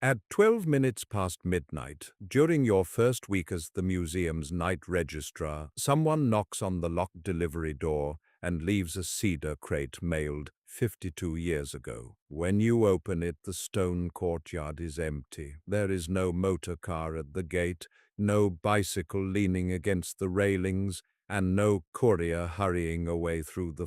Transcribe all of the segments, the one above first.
At 12 minutes past midnight, during your first week as the museum's night registrar, someone knocks on the locked delivery door and leaves a cedar crate mailed 52 years ago. When you open it, the stone courtyard is empty. There is no motor car at the gate, no bicycle leaning against the railings, and no courier hurrying away through the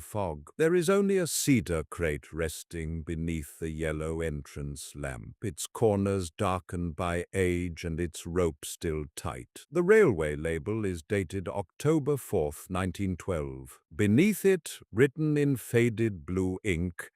fog. There is only a cedar crate resting beneath the yellow entrance lamp, its corners darkened by age and its rope still tight. The railway label is dated October 4th, 1912. Beneath it, written in faded blue ink,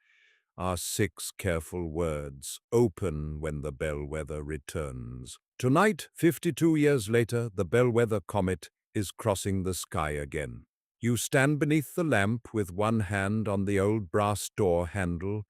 are 6 careful words: "Open when the Bellweather returns." Tonight, 52 years later, the Bellweather Comet is crossing the sky again. You stand beneath the lamp with one hand on the old brass door handle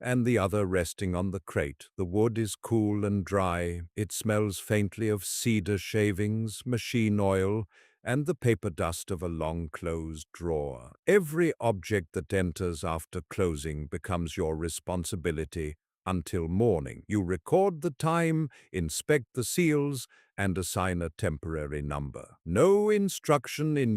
and the other resting on the crate. The wood is cool and dry. It smells faintly of cedar shavings, machine oil, and the paper dust of a long-closed drawer. Every object that enters after closing becomes your responsibility until morning. You record the time, inspect the seals, and assign a temporary number. No instruction in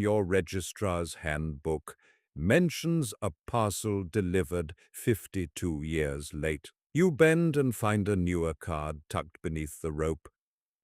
your registrar's handbook mentions a parcel delivered 52 years late. You bend and find a newer card tucked beneath the rope.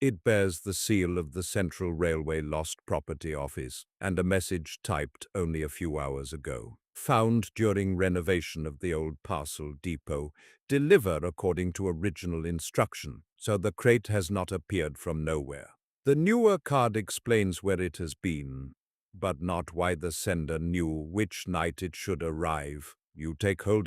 It bears the seal of the Central Railway Lost Property Office and a message typed only a few hours ago. Found during renovation of the old parcel depot. Deliver according to original instruction, so the crate has not appeared from nowhere. The newer card explains where it has been, but not why the sender knew which night it should arrive. You take hold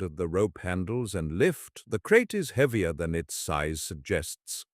of the rope handles and lift. The crate is heavier than its size suggests.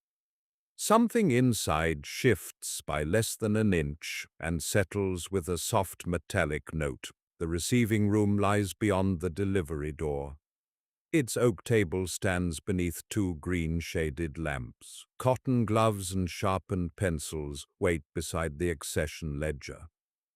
Something inside shifts by less than an inch and settles with a soft metallic note. The receiving room lies beyond the delivery door. Its oak table stands beneath 2 green-shaded lamps. Cotton gloves and sharpened pencils wait beside the accession ledger.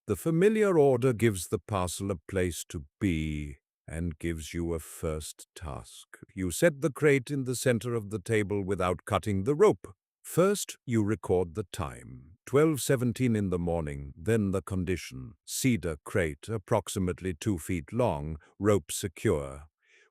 The familiar order gives the parcel a place to be and gives you a first task. You set the crate in the center of the table without cutting the rope. First, you record the time, 12:17 in the morning, then the condition: cedar crate, approximately 2 feet long, rope secure,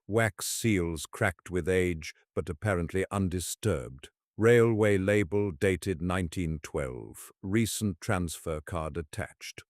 wax seals cracked with age but apparently undisturbed, railway label dated 1912, recent transfer card attached.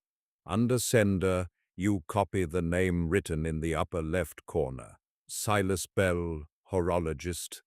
Under sender, you copy the name written in the upper left corner: Silas Bell, horologist,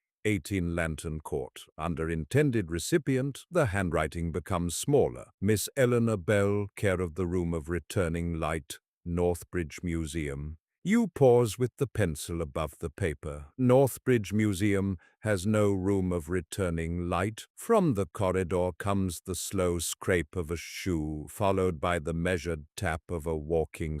18 Lantern Court. Under intended recipient, the handwriting becomes smaller: Miss Eleanor Bell, care of the Room of Returning Light, Northbridge Museum. You pause with the pencil above the paper. Northbridge Museum has no room of returning light. From the corridor comes the slow scrape of a shoe, followed by the measured tap of a walking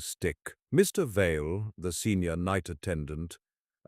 stick. Mr. Vale, the senior night attendant,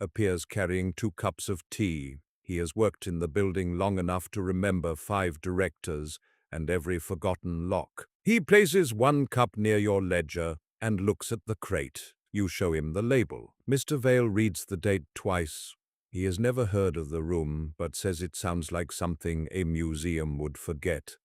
appears carrying 2 cups of tea. He has worked in the building long enough to remember 5 directors and every forgotten lock. He places 1 cup near your ledger and looks at the crate. You show him the label. Mr. Vale reads the date twice. He has never heard of the room, but says it sounds like something a museum would forget.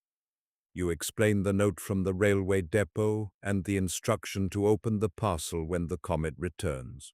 You explain the note from the railway depot and the instruction to open the parcel when the comet returns.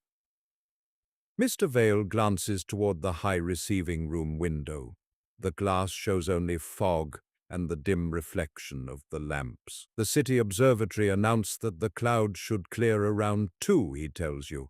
Mr. Vale glances toward the high receiving room window. The glass shows only fog and the dim reflection of the lamps. The city observatory announced that the clouds should clear around 2, he tells you.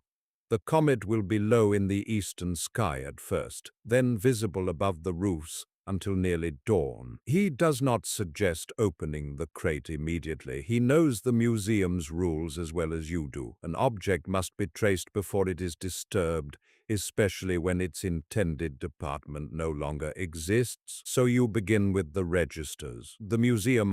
The comet will be low in the eastern sky at first, then visible above the roofs until nearly dawn. He does not suggest opening the crate immediately. He knows the museum's rules as well as you do. An object must be traced before it is disturbed, especially when its intended department no longer exists. So you begin with the registers. The museum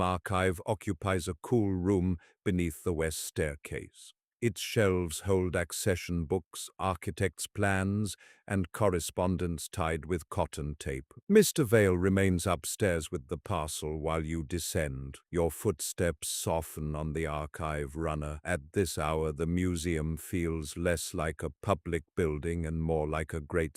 archive occupies a cool room beneath the west staircase. Its shelves hold accession books, architects' plans, and correspondence tied with cotton tape. Mr. Vale remains upstairs with the parcel while you descend. Your footsteps soften on the archive runner. At this hour, the museum feels less like a public building and more like a great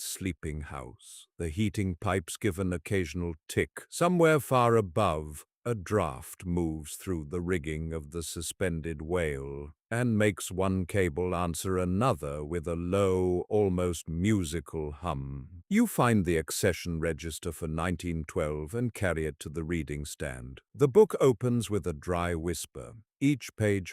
sleeping house. The heating pipes give an occasional tick. Somewhere far above, a draft moves through the rigging of the suspended whale and makes one cable answer another with a low, almost musical hum. You find the accession register for 1912 and carry it to the reading stand. The book opens with a dry whisper. Each page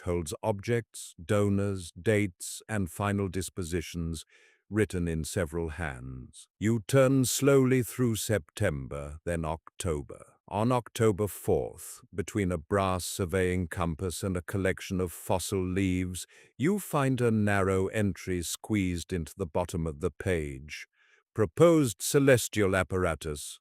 holds objects, donors, dates, and final dispositions written in several hands. You turn slowly through September, then October. On October 4th, between a brass surveying compass and a collection of fossil leaves, you find a narrow entry squeezed into the bottom of the page. Proposed celestial apparatus,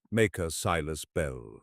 maker Silas Bell.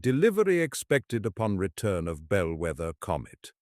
Delivery expected upon return of Bellweather Comet.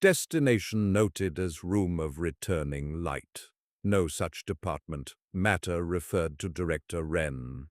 Destination noted as room of returning light. No such department. Matter referred to Director Wren.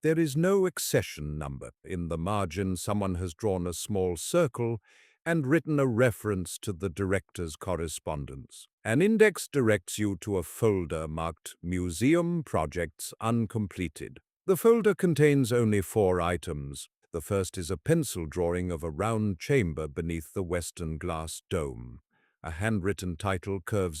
There is no accession number. In the margin, someone has drawn a small circle and written a reference to the director's correspondence. An index directs you to a folder marked Museum Projects Uncompleted. The folder contains only 4 items. The first is a pencil drawing of a round chamber beneath the western glass dome. A handwritten title curves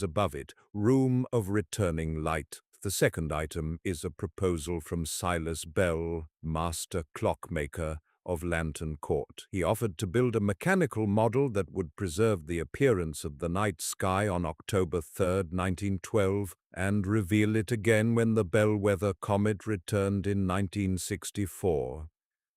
above it, Room of Returning Light. The second item is a proposal from Silas Bell, master clockmaker of Lantern Court. He offered to build a mechanical model that would preserve the appearance of the night sky on October 3, 1912, and reveal it again when the Bellweather Comet returned in 1964.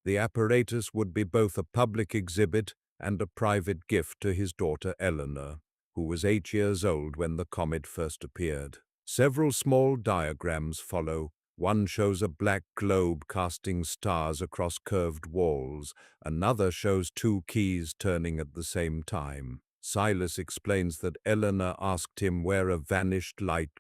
The apparatus would be both a public exhibit and a private gift to his daughter Eleanor, who was 8 years old when the comet first appeared. Several small diagrams follow. One shows a black globe casting stars across curved walls. Another shows 2 keys turning at the same time. Silas explains that Eleanor asked him where a vanished light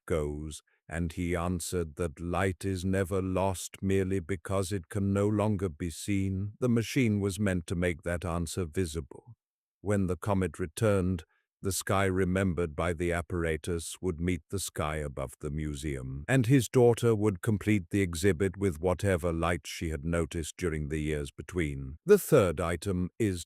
goes, and he answered that light is never lost merely because it can no longer be seen. The machine was meant to make that answer visible. When the comet returned, the sky remembered by the apparatus would meet the sky above the museum, and his daughter would complete the exhibit with whatever light she had noticed during the years between. The third item is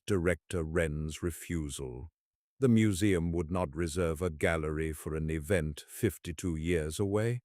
Director Wren's refusal. The museum would not reserve a gallery for an event 52 years away.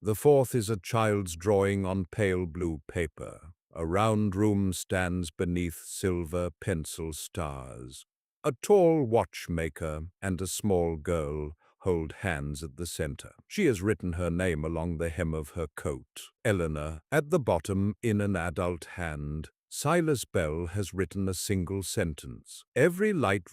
The fourth is a child's drawing on pale blue paper. A round room stands beneath silver pencil stars. A tall watchmaker and a small girl hold hands at the center. She has written her name along the hem of her coat. Eleanor, at the bottom, in an adult hand. Silas Bell has written a single sentence. Every light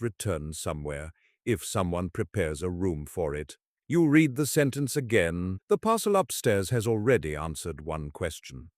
returns somewhere, if someone prepares a room for it. You read the sentence again. The parcel upstairs has already answered one question.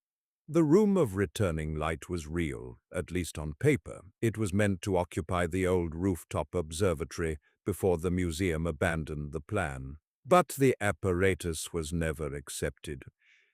The room of returning light was real, at least on paper. It was meant to occupy the old rooftop observatory before the museum abandoned the plan. But the apparatus was never accepted,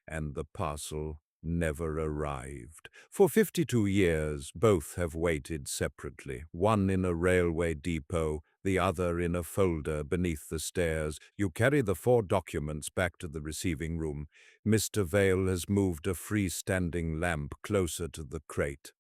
and the parcel never arrived. For 52 years, both have waited separately, one in a railway depot, the other in a folder beneath the stairs. You carry the 4 documents back to the receiving room. Mr. Vale has moved a freestanding lamp closer to the crate.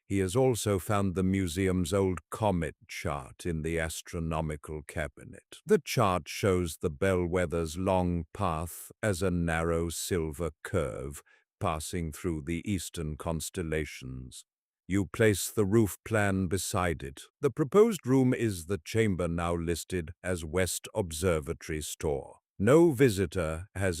He has also found the museum's old comet chart in the astronomical cabinet. The chart shows the Bellwether's long path as a narrow silver curve passing through the eastern constellations. You place the roof plan beside it. The proposed room is the chamber now listed as West Observatory Store. No visitor has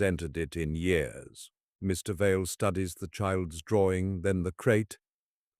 entered it in years. Mr. Vale studies the child's drawing, then the crate.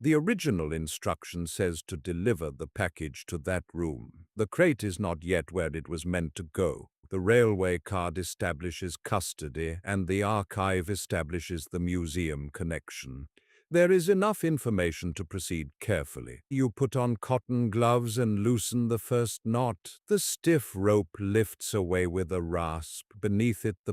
The original instruction says to deliver the package to that room. The crate is not yet where it was meant to go. The railway card establishes custody, and the archive establishes the museum connection. There is enough information to proceed carefully. You put on cotton gloves and loosen the first knot. The stiff rope lifts away with a rasp. Beneath it, the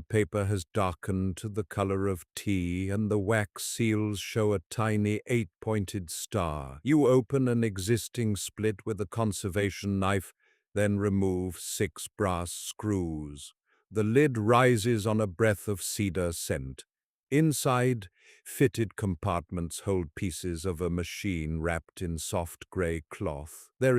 paper has darkened to the color of tea, and the wax seals show a tiny 8-pointed star. You open an existing split with a conservation knife, then remove 6 brass screws. The lid rises on a breath of cedar scent. Inside, fitted compartments hold pieces of a machine wrapped in soft gray cloth. There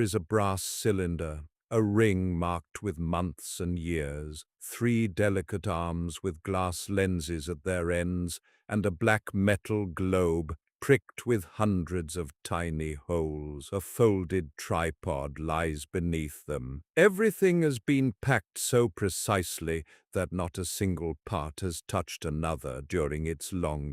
is a brass cylinder, a ring marked with months and years, 3 delicate arms with glass lenses at their ends, and a black metal globe pricked with hundreds of tiny holes. A folded tripod lies beneath them. Everything has been packed so precisely that not a single part has touched another during its long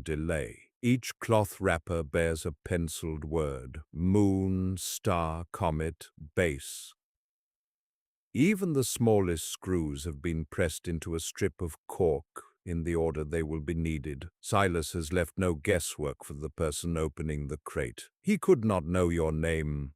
delay. Each cloth wrapper bears a penciled word: moon, star, comet, base. Even the smallest screws have been pressed into a strip of cork in the order they will be needed. Silas has left no guesswork for the person opening the crate. He could not know your name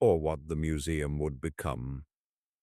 or what the museum would become,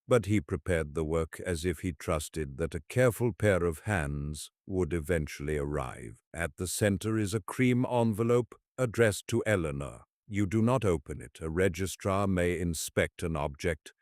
but he prepared the work as if he trusted that a careful pair of hands would eventually arrive. At the center is a cream envelope addressed to Eleanor. You do not open it. A registrar may inspect an object,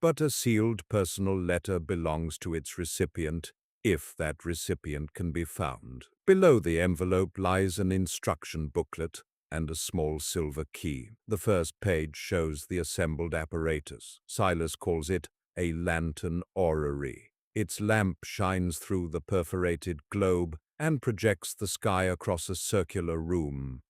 but a sealed personal letter belongs to its recipient, if that recipient can be found. Below the envelope lies an instruction booklet and a small silver key. The first page shows the assembled apparatus. Silas calls it a lantern orrery. Its lamp shines through the perforated globe and projects the sky across a circular room.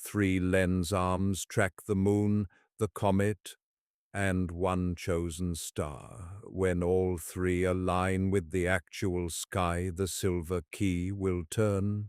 3 lens arms track the moon, the comet, and 1 chosen star. When all 3 align with the actual sky, the silver key will turn.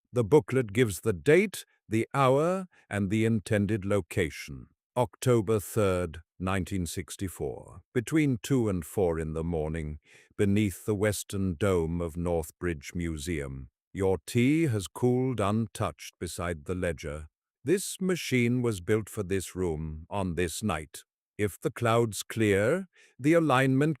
The booklet gives the date, the hour, and the intended location. October 3rd, 1964. Between 2 and 4 in the morning, beneath the western dome of Northbridge Museum. Your tea has cooled untouched beside the ledger. This machine was built for this room on this night. If the clouds clear, the alignment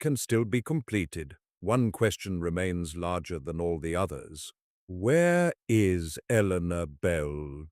can still be completed. One question remains larger than all the others. Where is Eleanor Bell?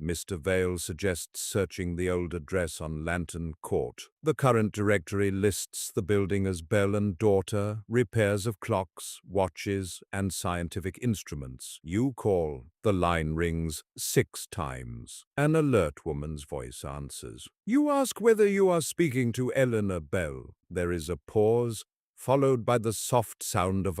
Mr. Vale suggests searching the old address on Lantern Court. The current directory lists the building as Bell and Daughter, repairs of clocks, watches, and scientific instruments. You call. The line rings 6 times. An alert woman's voice answers. You ask whether you are speaking to Eleanor Bell. There is a pause, followed by the soft sound of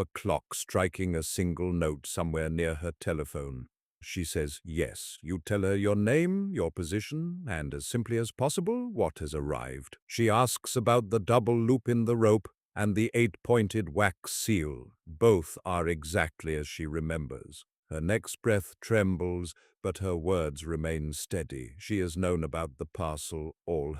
a clock striking a single note somewhere near her telephone. She says yes. You tell her your name, your position, and as simply as possible, what has arrived. She asks about the double loop in the rope and the 8-pointed wax seal. Both are exactly as she remembers. Her next breath trembles, but her words remain steady. She has known about the parcel all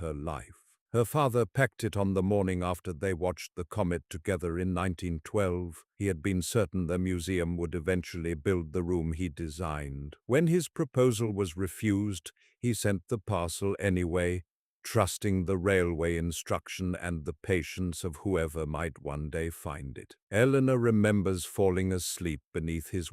her life. Her father packed it on the morning after they watched the comet together in 1912. He had been certain the museum would eventually build the room he designed. When his proposal was refused, he sent the parcel anyway, trusting the railway instruction and the patience of whoever might one day find it. Eleanor remembers falling asleep beneath his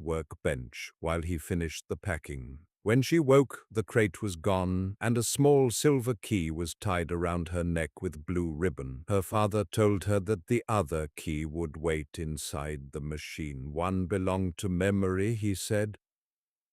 workbench while he finished the packing. When she woke, the crate was gone, and a small silver key was tied around her neck with blue ribbon. Her father told her that the other key would wait inside the machine. One belonged to memory, he said,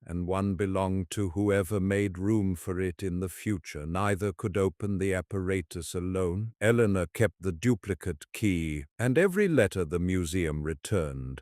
and one belonged to whoever made room for it in the future. Neither could open the apparatus alone. Eleanor kept the duplicate key, and every letter the museum returned,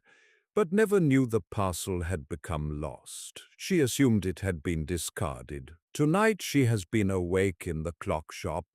but never knew the parcel had become lost. She assumed it had been discarded. Tonight she has been awake in the clock shop,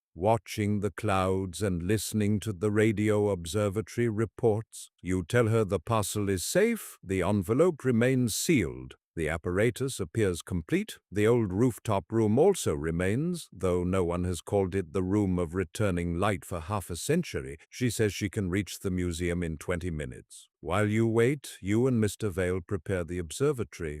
watching the clouds and listening to the radio observatory reports. You tell her the parcel is safe, the envelope remains sealed. The apparatus appears complete. The old rooftop room also remains, though no one has called it the room of returning light for half a century. She says she can reach the museum in 20 minutes. While you wait, you and Mr. Vale prepare the observatory.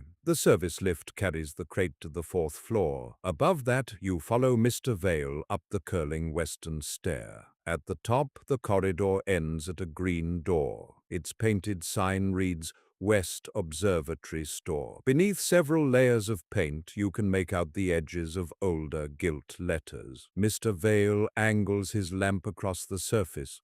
The service lift carries the crate to the fourth floor. Above that, you follow Mr. Vale up the curling western stair. At the top, the corridor ends at a green door. Its painted sign reads, West Observatory Store. Beneath several layers of paint, you can make out the edges of older gilt letters. Mr. Vale angles his lamp across the surface.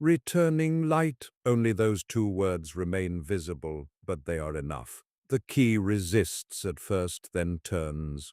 Returning light. Only those two words remain visible, but they are enough. The key resists at first, then turns.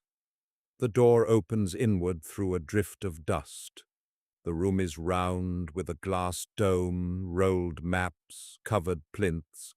The door opens inward through a drift of dust. The room is round, with a glass dome, rolled maps, covered plinths,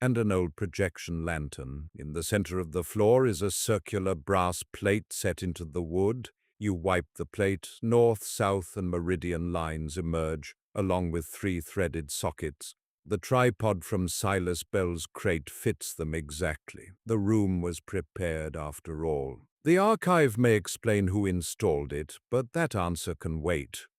and an old projection lantern. In the center of the floor is a circular brass plate set into the wood. You wipe the plate, north, south, and meridian lines emerge, along with three threaded sockets. The tripod from Silas Bell's crate fits them exactly. The room was prepared after all. The archive may explain who installed it, but that answer can wait.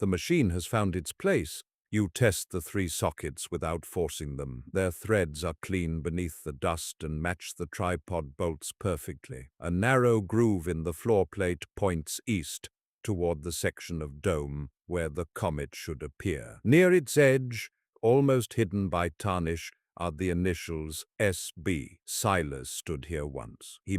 The machine has found its place. You test the three sockets without forcing them. Their threads are clean beneath the dust and match the tripod bolts perfectly. A narrow groove in the floor plate points east toward the section of dome where the comet should appear. Near its edge, almost hidden by tarnish, are the initials SB. Silas stood here once. He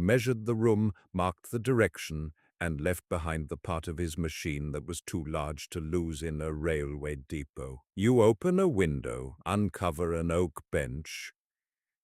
measured the room, marked the direction, and left behind the part of his machine that was too large to lose in a railway depot. You open a window, uncover an oak bench,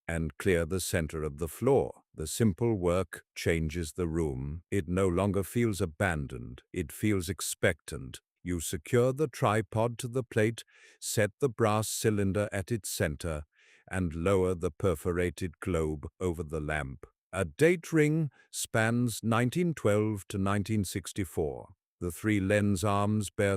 and clear the center of the floor. The simple work changes the room. It no longer feels abandoned. It feels expectant. You secure the tripod to the plate, set the brass cylinder at its center, and lower the perforated globe over the lamp. A date ring spans 1912 to 1964. The three lens arms bear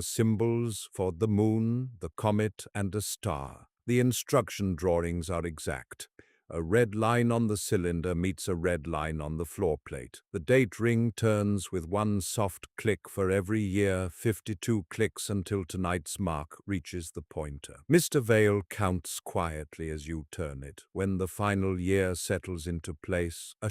symbols for the moon, the comet, and a star. The instruction drawings are exact. A red line on the cylinder meets a red line on the floor plate. The date ring turns with one soft click for every year, 52 clicks until tonight's mark reaches the pointer. Mr. Vale counts quietly as you turn it. When the final year settles into place, a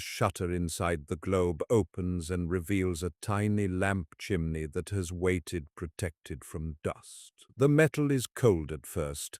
shutter inside the globe opens and reveals a tiny lamp chimney that has waited protected from dust. The metal is cold at first,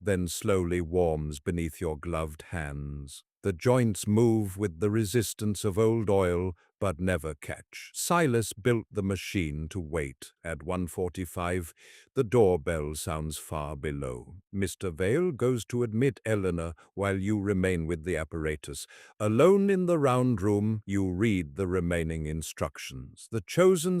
then slowly warms beneath your gloved hands. The joints move with the resistance of old oil, but never catch. Silas built the machine to wait. At 1:45, the doorbell sounds far below. Mr. Vale goes to admit Eleanor while you remain with the apparatus. Alone in the round room, you read the remaining instructions. The chosen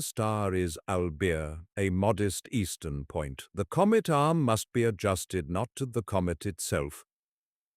star is Albir, a modest eastern point. The comet arm must be adjusted not to the comet itself,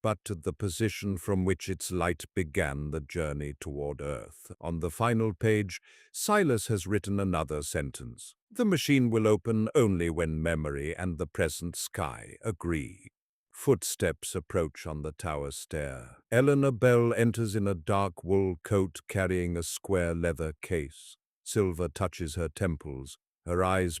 but to the position from which its light began the journey toward Earth. On the final page, Silas has written another sentence. The machine will open only when memory and the present sky agree. Footsteps approach on the tower stair. Eleanor Bell enters in a dark wool coat carrying a square leather case. Silver touches her temples. Her eyes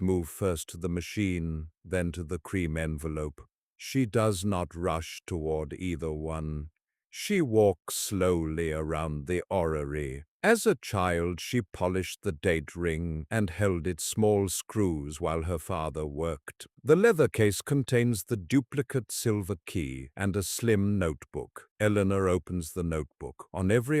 move first to the machine, then to the cream envelope. She does not rush toward either one. She walks slowly around the orrery. As a child, she polished the date ring and held its small screws while her father worked. The leather case contains the duplicate silver key and a slim notebook. Eleanor opens the notebook. On every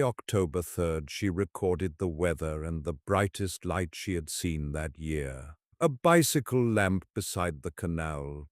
October 3rd, she recorded the weather and the brightest light she had seen that year. A bicycle lamp beside the canal.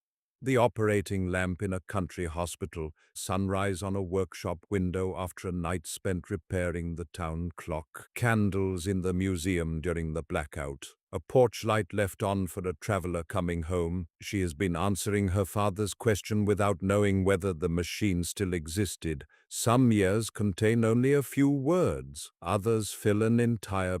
The operating lamp in a country hospital, sunrise on a workshop window after a night spent repairing the town clock, candles in the museum during the blackout, a porch light left on for a traveler coming home. She has been answering her father's question without knowing whether the machine still existed. Some years contain only a few words, others fill an entire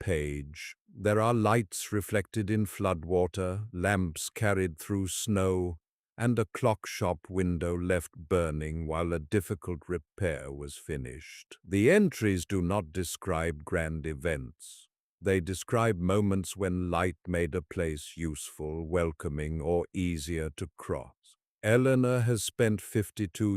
page. There are lights reflected in floodwater, lamps carried through snow, and a clock shop window left burning while a difficult repair was finished. The entries do not describe grand events. They describe moments when light made a place useful, welcoming, or easier to cross. Eleanor has spent 52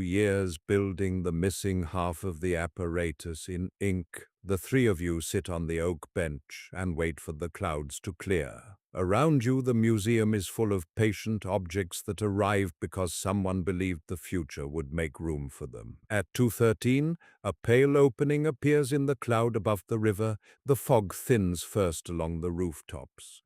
years building the missing half of the apparatus in ink. The three of you sit on the oak bench and wait for the clouds to clear. Around you, the museum is full of patient objects that arrived because someone believed the future would make room for them. At 2:13, a pale opening appears in the cloud above the river. The fog thins first along the rooftops.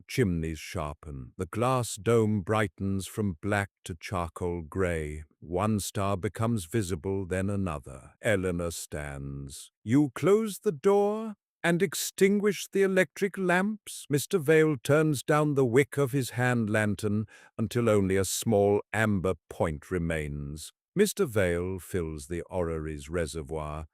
Chimneys sharpen. The glass dome brightens from black to charcoal gray. One star becomes visible, then another. Eleanor stands. You close the door and extinguish the electric lamps? Mr. Vale turns down the wick of his hand lantern until only a small amber point remains. Mr. Vale fills the orrery's reservoir,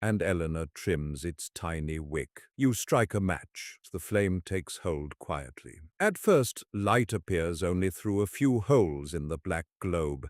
and Eleanor trims its tiny wick. You strike a match. The flame takes hold quietly. At first, light appears only through a few holes in the black globe.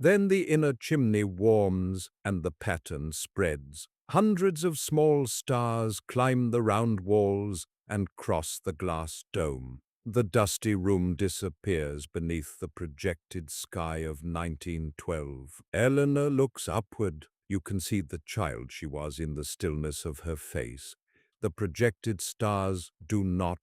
Then the inner chimney warms and the pattern spreads. Hundreds of small stars climb the round walls and cross the glass dome. The dusty room disappears beneath the projected sky of 1912. Eleanor looks upward. You can see the child she was in the stillness of her face. The projected stars do not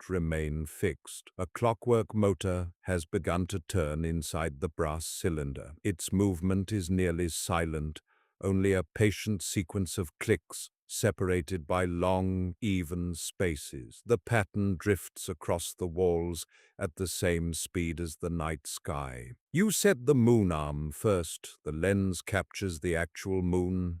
remain fixed. A clockwork motor has begun to turn inside the brass cylinder. Its movement is nearly silent, only a patient sequence of clicks separated by long, even spaces. The pattern drifts across the walls at the same speed as the night sky. You set the moon arm first. The lens captures the actual moon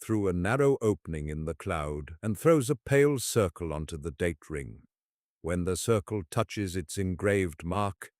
through a narrow opening in the cloud and throws a pale circle onto the date ring. When the circle touches its engraved mark,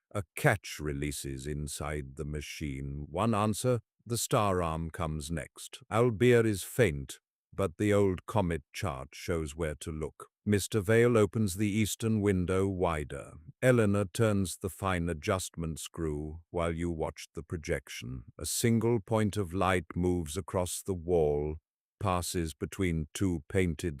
a catch releases inside the machine. One answer, the star arm, comes next. Albeit is faint, but the old comet chart shows where to look. Mr. Vale opens the eastern window wider. Eleanor turns the fine adjustment screw while you watch the projection. A single point of light moves across the wall, passes between two painted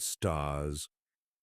stars,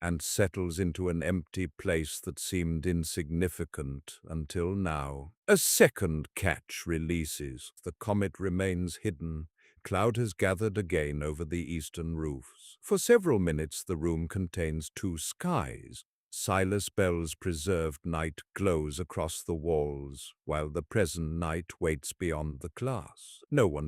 and settles into an empty place that seemed insignificant until now. A second catch releases. The comet remains hidden. Cloud has gathered again over the eastern roofs. For several minutes the room contains two skies. Silas Bell's preserved night glows across the walls, while the present night waits beyond the glass. No one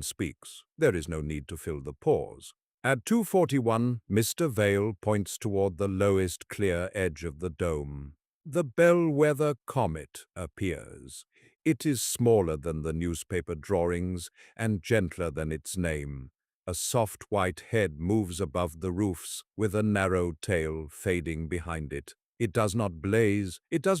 speaks. There is no need to fill the pause. At 2:41, Mr. Vale points toward the lowest clear edge of the dome. The Bellweather Comet appears. It is smaller than the newspaper drawings and gentler than its name. A soft white head moves above the roofs with a narrow tail fading behind it. It does not blaze, it does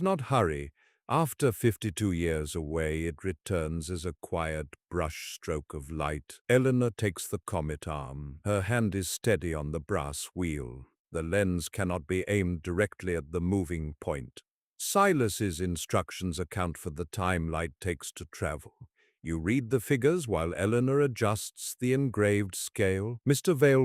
not hurry. After 52 years away, it returns as a quiet brushstroke of light. Eleanor takes the comet arm. Her hand is steady on the brass wheel. The lens cannot be aimed directly at the moving point. Silas's instructions account for the time light takes to travel. You read the figures while Eleanor adjusts the engraved scale. Mr. Vale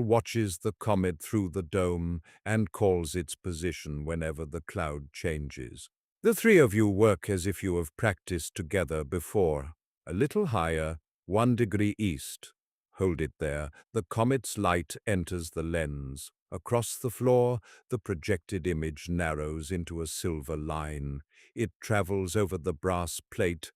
watches the comet through the dome and calls its position whenever the cloud changes. The three of you work as if you have practiced together before. A little higher, 1 degree east. Hold it there. The comet's light enters the lens. Across the floor, the projected image narrows into a silver line. It travels over the brass plate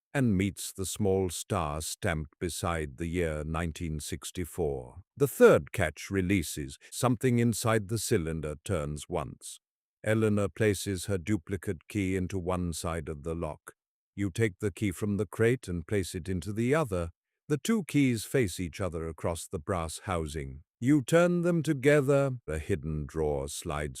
and meets the small star stamped beside the year 1964. The third catch releases. Something inside the cylinder turns once. Eleanor places her duplicate key into one side of the lock. You take the key from the crate and place it into the other. The two keys face each other across the brass housing. You turn them together. A hidden drawer slides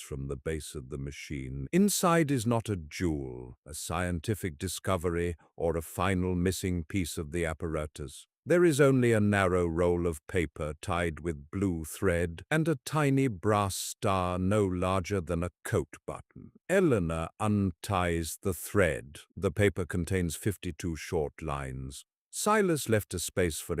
from the base of the machine. Inside is not a jewel, a scientific discovery, or a final missing piece of the apparatus. There is only a narrow roll of paper tied with blue thread and a tiny brass star no larger than a coat button. Eleanor unties the thread. The paper contains 52 short lines. Silas left a space for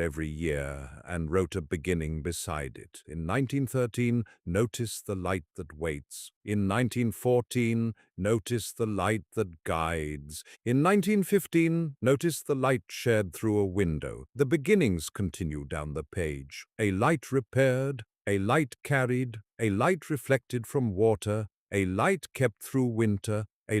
every year and wrote a beginning beside it. In 1913, notice the light that waits. In 1914, notice the light that guides. In 1915, notice the light shared through a window. The beginnings continue down the page. A light repaired, a light carried, a light reflected from water, a light kept through winter, a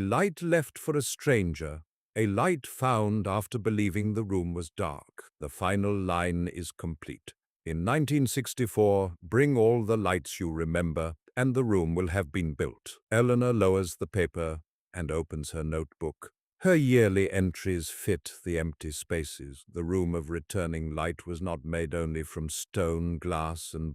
light left for a stranger, a light found after believing the room was dark. The final line is complete. In 1964, bring all the lights you remember, and the room will have been built. Eleanor lowers the paper and opens her notebook. Her yearly entries fit the empty spaces. The room of returning light was not made only from stone, glass, and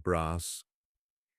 brass.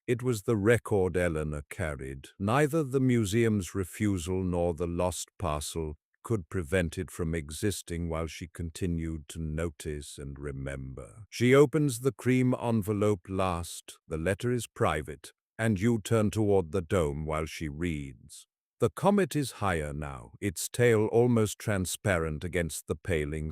It was the record Eleanor carried. Neither the museum's refusal nor the lost parcel could prevent it from existing while she continued to notice and remember. She opens the cream envelope last. The letter is private, and you turn toward the dome while she reads. The comet is higher now, its tail almost transparent against the paling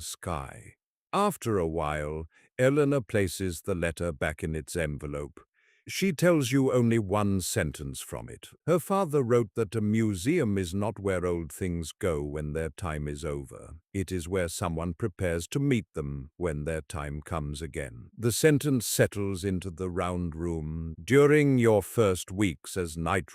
sky. After a while, Eleanor places the letter back in its envelope. She tells you only one sentence from it. Her father wrote that a museum is not where old things go when their time is over. It is where someone prepares to meet them when their time comes again. The sentence settles into the round room. During your first weeks as night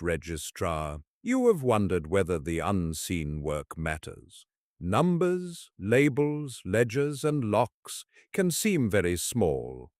registrar, you have wondered whether the unseen work matters. Numbers, labels, ledgers, and locks can seem very small.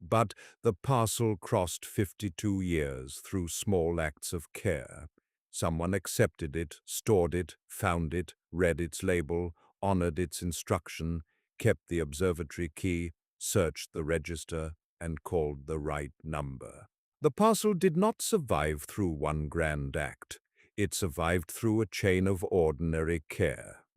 But the parcel crossed 52 years through small acts of care. Someone accepted it, stored it, found it, read its label, honored its instruction, kept the observatory key, searched the register, and called the right number. The parcel did not survive through one grand act. It survived through a chain of ordinary care.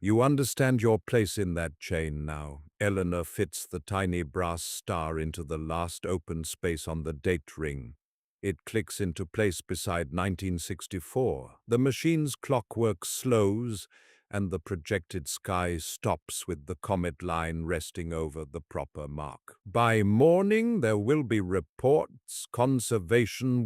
You understand your place in that chain now. Eleanor fits the tiny brass star into the last open space on the date ring. It clicks into place beside 1964. The machine's clockwork slows, and the projected sky stops with the comet line resting over the proper mark. By morning, there will be reports, conservation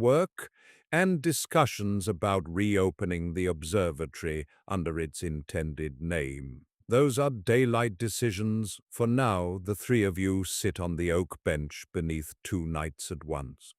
work, and discussions about reopening the observatory under its intended name. Those are daylight decisions. For now, the three of you sit on the oak bench beneath two nights at once.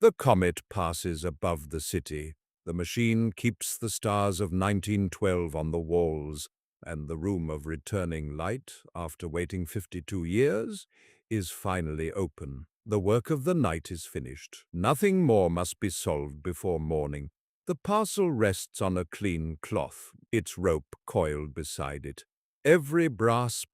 The comet passes above the city. The machine keeps the stars of 1912 on the walls, and the room of returning light, after waiting 52 years, is finally open. The work of the night is finished. Nothing more must be solved before morning. The parcel rests on a clean cloth, its rope coiled beside it. Every brass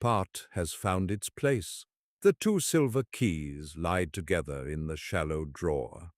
part has found its place. The two silver keys lie together in the shallow drawer.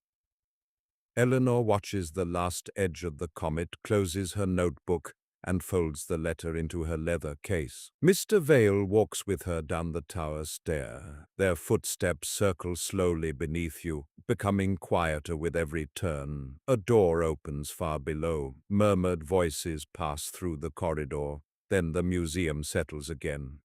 Eleanor watches the last edge of the comet, closes her notebook, and folds the letter into her leather case. Mr. Vale walks with her down the tower stair. Their footsteps circle slowly beneath you, becoming quieter with every turn. A door opens far below. Murmured voices pass through the corridor. Then the museum settles again.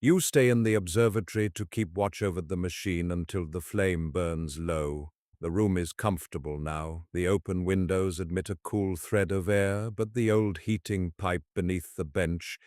You stay in the observatory to keep watch over the machine until the flame burns low. The room is comfortable now. The open windows admit a cool thread of air, but the old heating pipe beneath the bench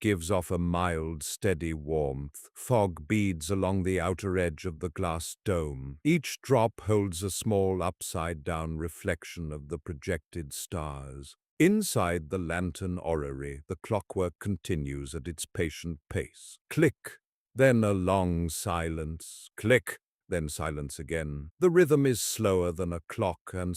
gives off a mild, steady warmth. Fog beads along the outer edge of the glass dome. Each drop holds a small upside-down reflection of the projected stars. Inside the lantern orrery, the clockwork continues at its patient pace. Click, then a long silence. Click, then silence again. The rhythm is slower than a clock and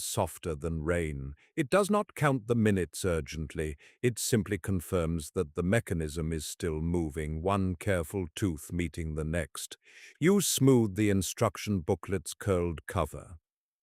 softer than rain. It does not count the minutes urgently. It simply confirms that the mechanism is still moving, one careful tooth meeting the next. You smooth the instruction booklet's curled cover.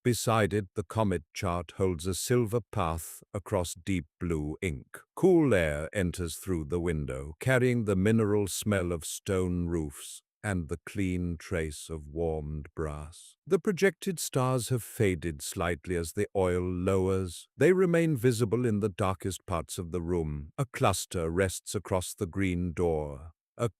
Beside it, the comet chart holds a silver path across deep blue ink. Cool air enters through the window, carrying the mineral smell of stone roofs and the clean trace of warmed brass. The projected stars have faded slightly as the oil lowers. They remain visible in the darkest parts of the room. A cluster rests across the green door. A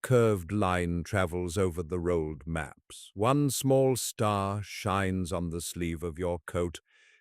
curved line travels over the rolled maps. One small star shines on the sleeve of your coat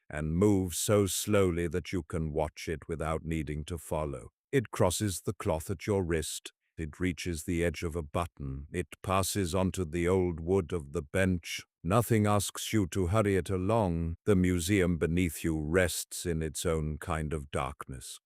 and moves so slowly that you can watch it without needing to follow. It crosses the cloth at your wrist. It reaches the edge of a button. It passes onto the old wood of the bench. Nothing asks you to hurry it along. The museum beneath you rests in its own kind of darkness.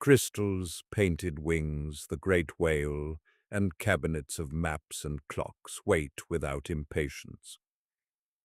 Crystals, painted wings, the great whale, and cabinets of maps and clocks wait without impatience.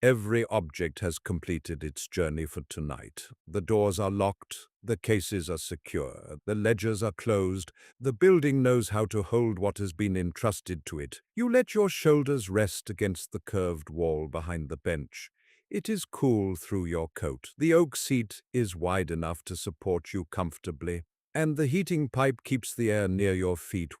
Every object has completed its journey for tonight. The doors are locked, the cases are secure, the ledgers are closed, the building knows how to hold what has been entrusted to it. You let your shoulders rest against the curved wall behind the bench. It is cool through your coat. The oak seat is wide enough to support you comfortably, and the heating pipe keeps the air near your feet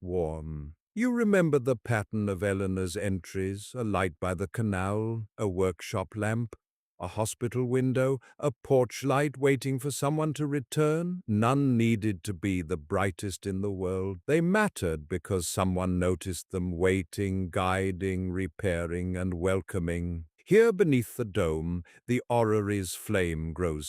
warm. You remember the pattern of Eleanor's entries: a light by the canal, a workshop lamp, a hospital window, a porch light waiting for someone to return. None needed to be the brightest in the world. They mattered because someone noticed them, waiting, guiding, repairing, and welcoming. Here beneath the dome, the orrery's flame grows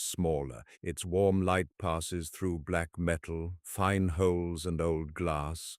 smaller. Its warm light passes through black metal, fine holes, and old glass.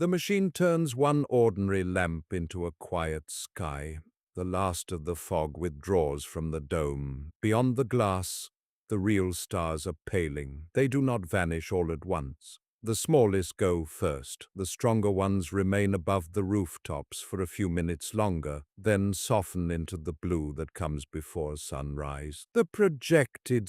The machine turns one ordinary lamp into a quiet sky. The last of the fog withdraws from the dome. Beyond the glass, the real stars are paling. They do not vanish all at once. The smallest go first. The stronger ones remain above the rooftops for a few minutes longer, then soften into the blue that comes before sunrise. The projected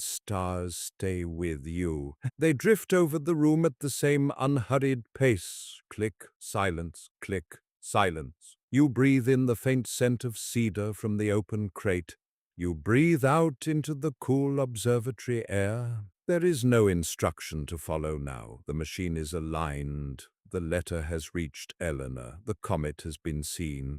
stars stay with you. They drift over the room at the same unhurried pace. Click, silence, click, silence. You breathe in the faint scent of cedar from the open crate. You breathe out into the cool observatory air. There is no instruction to follow now. The machine is aligned. The letter has reached Eleanor. The comet has been seen.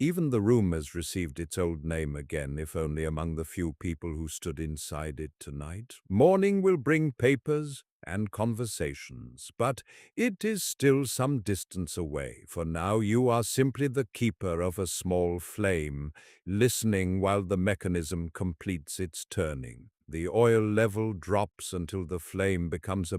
Even the room has received its old name again, if only among the few people who stood inside it tonight. Morning will bring papers and conversations, but it is still some distance away. For now, you are simply the keeper of a small flame, listening while the mechanism completes its turning. The oil level drops until the flame becomes a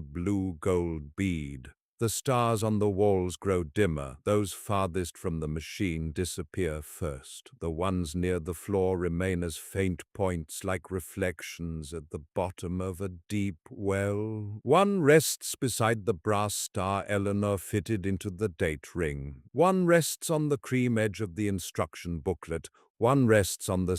blue-gold bead. The stars on the walls grow dimmer. Those farthest from the machine disappear first. The ones near the floor remain as faint points, like reflections at the bottom of a deep well. One rests beside the brass star Eleanor fitted into the date ring. One rests on the cream edge of the instruction booklet. One rests on the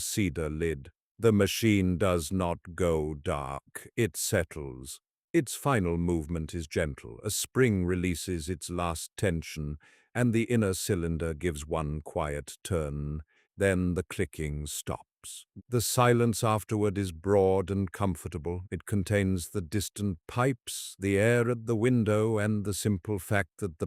cedar lid. The machine does not go dark. It settles. Its final movement is gentle. A spring releases its last tension, and the inner cylinder gives one quiet turn. Then the clicking stops. The silence afterward is broad and comfortable. It contains the distant pipes, the air at the window, and the simple fact that the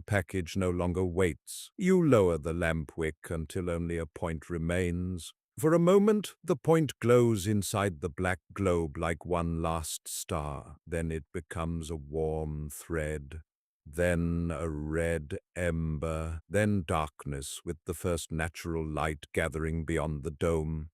package no longer waits. You lower the lamp wick until only a point remains. For a moment, the point glows inside the black globe like one last star. Then it becomes a warm thread, then a red ember, then darkness with the first natural light gathering beyond the dome.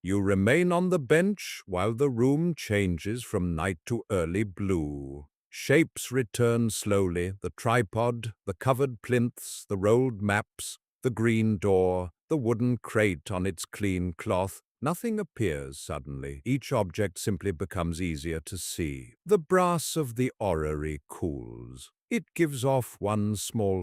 You remain on the bench while the room changes from night to early blue. Shapes return slowly: the tripod, the covered plinths, the rolled maps, the green door, the wooden crate on its clean cloth. Nothing appears suddenly. Each object simply becomes easier to see. The brass of the orrery cools. It gives off one small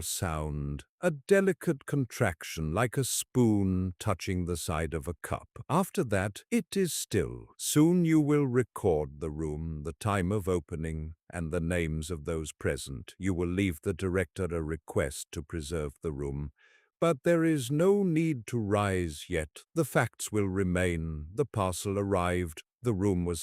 sound, a delicate contraction like a spoon touching the side of a cup. After that, it is still. Soon you will record the room, the time of opening, and the names of those present. You will leave the director a request to preserve the room. But there is no need to rise yet. The facts will remain. The parcel arrived. The room was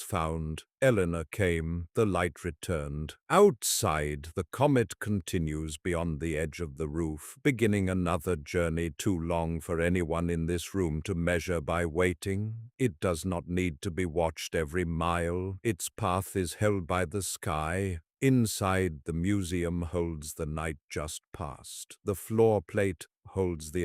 found. Eleanor came. The light returned. Outside, the comet continues beyond the edge of the roof, beginning another journey too long for anyone in this room to measure by waiting. It does not need to be watched every mile. Its path is held by the sky. Inside, the museum holds the night just past. The floor plate holds the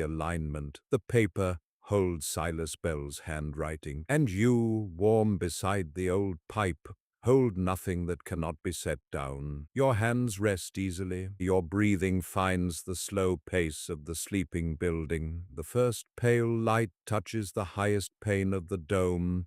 alignment. The paper holds Silas Bell's handwriting. And you, warm beside the old pipe, hold nothing that cannot be set down. Your hands rest easily. Your breathing finds the slow pace of the sleeping building. The first pale light touches the highest pane of the dome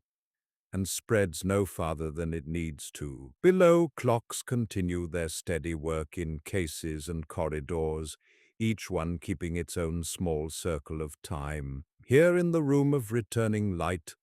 and spreads no farther than it needs to. Below, clocks continue their steady work in cases and corridors, each one keeping its own small circle of time. Here in the room of returning light,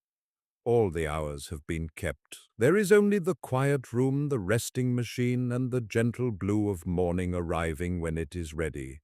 all the hours have been kept. There is only the quiet room, the resting machine, and the gentle blue of morning arriving when it is ready.